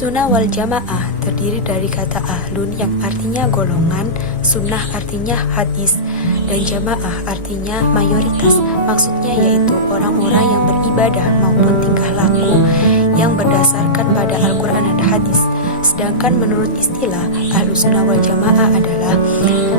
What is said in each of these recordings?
Ahlussunnah wal Jamaah terdiri dari kata ahlun yang artinya golongan, sunnah artinya hadis, dan jamaah artinya mayoritas. Maksudnya yaitu orang-orang yang beribadah maupun tingkah laku yang berdasarkan pada Al-Quran dan hadis. Sedangkan menurut istilah Ahlussunnah wal Jamaah adalah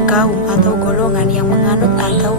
kaum atau golongan yang menganut atau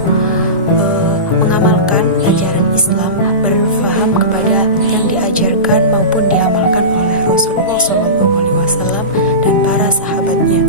mengamalkan ajaran Islam, berfaham kepada yang diajarkan maupun diamalkan oleh Rasulullah SAW dan para sahabatnya.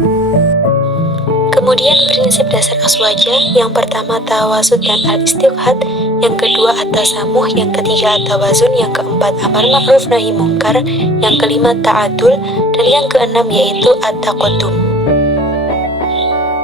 Kemudian prinsip dasar aswaja, yang pertama tawasud dan al-istiqhad, yang kedua at-tasamuh, yang ketiga at-tawazun, yang keempat amar ma'ruf nahi mungkar, yang kelima ta'adul, dan yang keenam yaitu at-taqaddum.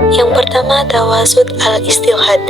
Yang pertama tawasud al-istiqhad,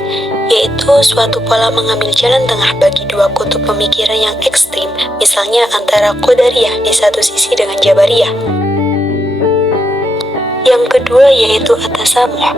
yaitu suatu pola mengambil jalan tengah bagi dua kutub pemikiran yang ekstrim, misalnya antara Qadariyah di satu sisi dengan Jabariyah. Yang kedua yaitu at-tasamuh,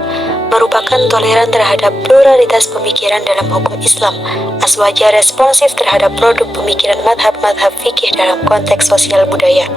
merupakan toleran terhadap pluralitas pemikiran dalam hukum Islam. Aswaja responsif terhadap produk pemikiran madhab-madhab fikih dalam konteks sosial budaya.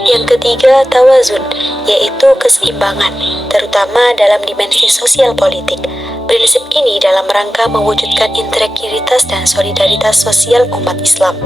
Yang ketiga tawazun, yaitu keseimbangan, terutama dalam dimensi sosial politik. Prinsip ini dalam rangka mewujudkan integritas dan solidaritas sosial umat Islam.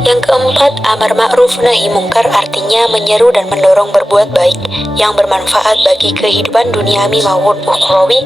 Yang keempat, amar ma'ruf nahi mungkar, artinya menyeru dan mendorong berbuat baik yang bermanfaat bagi kehidupan duniawi maupun ukhrawi,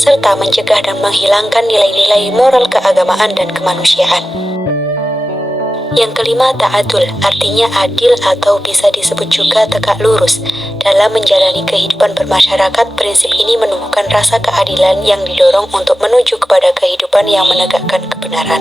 serta mencegah dan menghilangkan nilai-nilai moral keagamaan dan kemanusiaan. Yang kelima, ta'adul, artinya adil atau bisa disebut juga tegak lurus. Dalam menjalani kehidupan bermasyarakat, prinsip ini menemukan rasa keadilan yang didorong untuk menuju kepada kehidupan yang menegakkan kebenaran.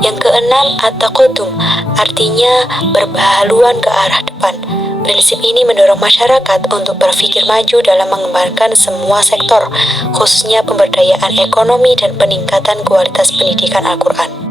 Yang keenam, at-taqaddum, artinya berhaluan ke arah depan. Prinsip ini mendorong masyarakat untuk berpikir maju dalam mengembangkan semua sektor, khususnya pemberdayaan ekonomi dan peningkatan kualitas pendidikan Al-Quran.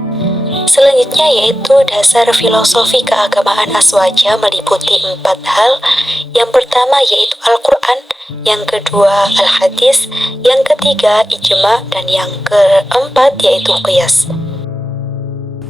Selanjutnya yaitu dasar filosofi keagamaan aswaja meliputi 4 hal. Yang pertama yaitu Al-Quran, yang kedua Al-Hadis, yang ketiga ijma, dan yang keempat yaitu qiyas.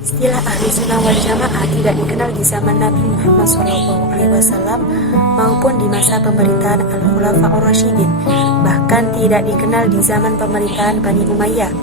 Istilah Ahlussunnah wal Jamaah tidak dikenal di zaman Nabi Muhammad SAW maupun di masa pemerintahan Al-Khulafa'ur Rasyidin, bahkan tidak dikenal di zaman pemerintahan Bani Umayyah.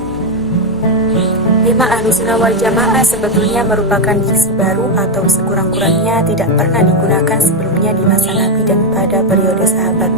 Tema Ahlussunnah wal Jamaah sebetulnya merupakan diksi baru atau sekurang-kurangnya tidak pernah digunakan sebelumnya di masa Nabi dan pada periode sahabat.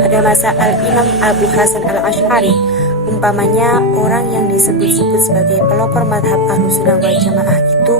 Pada masa Al-Imam Abu Hasan Al-Asy'ari, umpamanya orang yang disebut-sebut sebagai pelopor madhab Ahlussunnah wal Jamaah itu,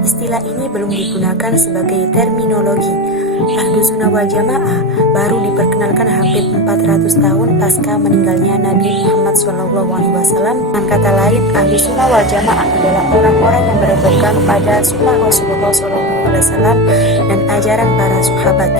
istilah ini belum digunakan sebagai terminologi. Ahlussunnah wal Jamaah baru diperkenalkan hampir 400 tahun pasca meninggalnya Nabi Muhammad SAW. Dengan kata lain, Ahlussunnah wal Jamaah adalah orang-orang yang berpegang pada sunnah Rasulullah SAW dan ajaran para sahabat,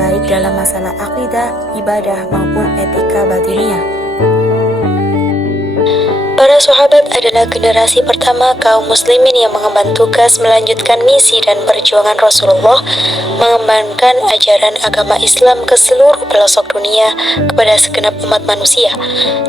baik dalam masalah akidah, ibadah maupun etika batiniyah. Para sahabat adalah generasi pertama kaum muslimin yang mengemban tugas melanjutkan misi dan perjuangan Rasulullah, mengembangkan ajaran agama Islam ke seluruh pelosok dunia kepada segenap umat manusia.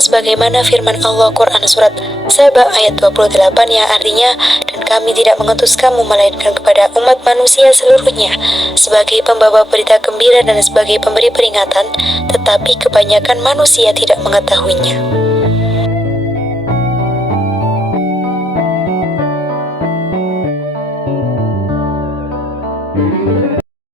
Sebagaimana firman Allah Quran surat Saba ayat 28 yang artinya, dan kami tidak mengutus kamu melainkan kepada umat manusia seluruhnya sebagai pembawa berita gembira dan sebagai pemberi peringatan, tetapi kebanyakan manusia tidak mengetahuinya.